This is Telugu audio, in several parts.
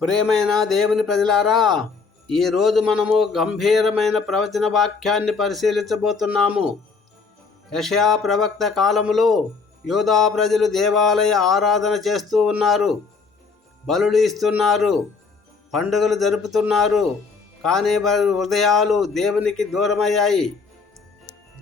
ప్రియమైన దేవుని ప్రజలారా, ఈరోజు మనము గంభీరమైన ప్రవచన వాక్యాన్ని పరిశీలించబోతున్నాము. యెషయా ప్రవక్త కాలములో యూదా ప్రజలు దేవాలయ ఆరాధన చేస్తూ ఉన్నారు, బలులు ఇస్తున్నారు, పండుగలు జరుపుతున్నారు. కానీ వారి హృదయాలు దేవునికి దూరమయ్యాయి.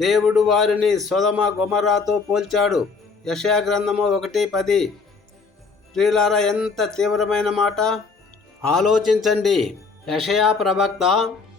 దేవుడు వారిని సొదొమ గొమొర్రాతో పోల్చాడు. యెషయా గ్రంథము 1:10. ప్రియులారా, ఎంత తీవ్రమైన మాట ఆలోచించండి. యెషయా ప్రవక్త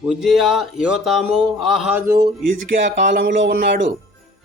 ఉజ్జియా, యోతాము, ఆహాజు, హిజ్కియా కాలంలో ఉన్నాడు.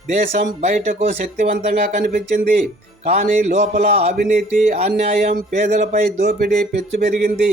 దేశం బయటకు శక్తివంతంగా కనిపించింది, కానీ లోపల అవినీతి, అన్యాయం, పేదలపై దోపిడీ పెచ్చు పెరిగింది.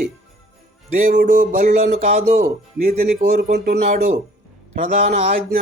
దేవుడు బలులను కాదు, నీతిని కోరుకుంటున్నాడు. ప్రధాన ఆజ్ఞ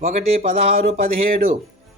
1:16-17.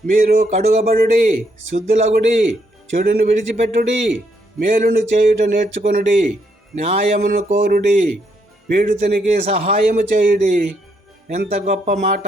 మీరు కడుగబడుడి, శుద్ధులగుడి, చెడును విడిచిపెట్టుడి, మేలును చేయుట నేర్చుకొనుడి, న్యాయమును కోరుడి, పీడితునికి సహాయము చేయుడి. ఎంత గొప్ప మాట!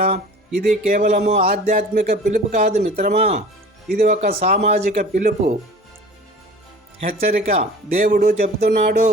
ఇది కేవలము ఆధ్యాత్మిక పిలుపు కాదు మిత్రమా, ఇది ఒక సామాజిక పిలుపు, హెచ్చరిక. దేవుడు చెబుతున్నాడు,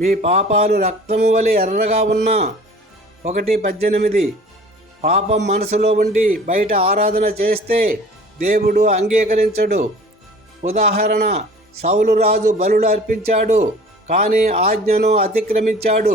మీ పాపాలు రక్తము వలె ఎర్రగా ఉన్నా. 1:18. పాపం మనసులో ఉండి బయట ఆరాధన చేస్తే దేవుడు అంగీకరించడు. ఉదాహరణ, సౌలు రాజు బలులు అర్పించాడు, కానీ ఆజ్ఞను అతిక్రమించాడు.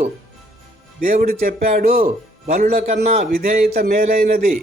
దేవుడు చెప్పాడు, బలుల కన్నా విధేయత మేలైనది.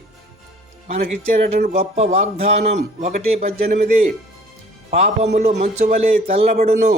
మనకిచ్చేటటువంటి గొప్ప వాగ్దానం 1:18. పాపములు మంచువలే తెల్లబడును.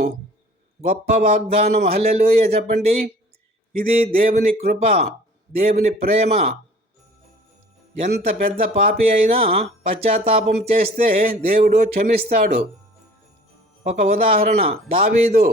గొప్ప వాగ్దానం. హల్లెలూయా చెప్పండి. ఇది దేవుని కృప, దేవుని ప్రేమ. ఎంత పెద్ద పాపి అయినా పశ్చాత్తాపం చేస్తే దేవుడు క్షమిస్తాడు. ఒక ఉదాహరణ, దావీదు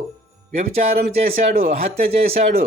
వ్యభిచారం చేశాడు, హత్య చేశాడు,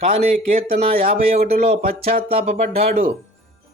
కానీ కీర్తన 51లో పశ్చాత్తాపడ్డాడు.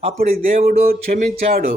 అప్పుడు దేవుడు క్షమించాడు.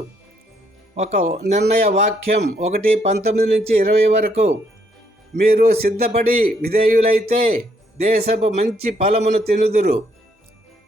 ఒక నిర్ణయ వాక్యం 1:19-20 వరకు. మీరు సిద్ధపడి విధేయులైతే దేశపు మంచి ఫలమును తినుదురు.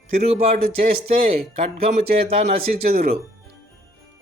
తిరుగుబాటు చేస్తే ఖడ్గము చేత నశించుదురు.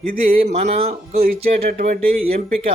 ఇది మనకు ఇచ్చేటటువంటి ఎంపిక,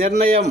నిర్ణయం.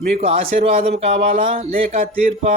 మీకు ఆశీర్వాదం కావాలా లేక తీర్పా?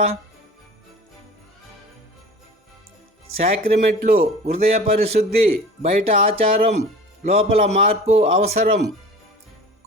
సాక్రిమెంట్లు, హృదయ పరిశుద్ధి, బయట ఆచారం, లోపల మార్పు అవసరం.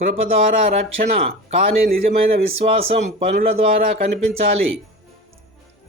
కృప ద్వారా రక్షణ, కానీ నిజమైన విశ్వాసం పనుల ద్వారా కనిపించాలి.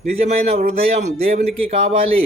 నిజమైన హృదయం దేవునికి కావాలి.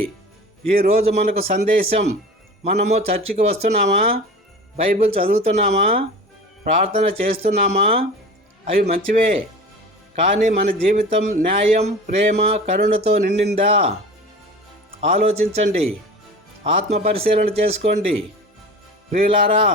ఈరోజు మనకు సందేశం. మనము చర్చికి వస్తున్నామా? బైబిల్ చదువుతున్నామా? ప్రార్థన చేస్తున్నామా? అవి మంచివే, కానీ మన జీవితం న్యాయం, ప్రేమ, కరుణతో నిండిందా? ఆలోచించండి, ఆత్మ పరిశీలన చేసుకోండి. ప్రియులారా,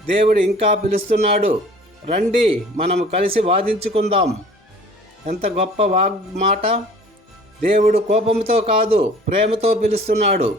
దేవుడు ఇంకా పిలుస్తున్నాడు. రండి, మనము కలిసి వాదించుకుందాం. ఎంత గొప్ప మాట! దేవుడు కోపంతో కాదు, ప్రేమతో పిలుస్తున్నాడు.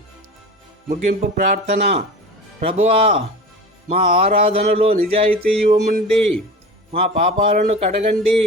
ముగింపు ప్రార్థన. ప్రభువా, మా ఆరాధనలో నిజాయితీ ఇవ్వమండి, మా పాపాలను కడగండి,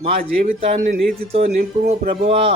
మా జీవితాన్ని నీతితో నింపుము ప్రభువా.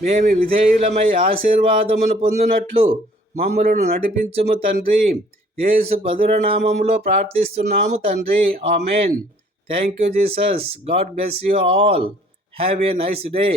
మేము విధేయులమై ఆశీర్వాదమును పొందినట్లు మమ్మలను నడిపించుము తండ్రి. యేసు పదురనామములో ప్రార్థిస్తున్నాము తండ్రి. Amen. Thank you Jesus. God bless you all. Have a nice day.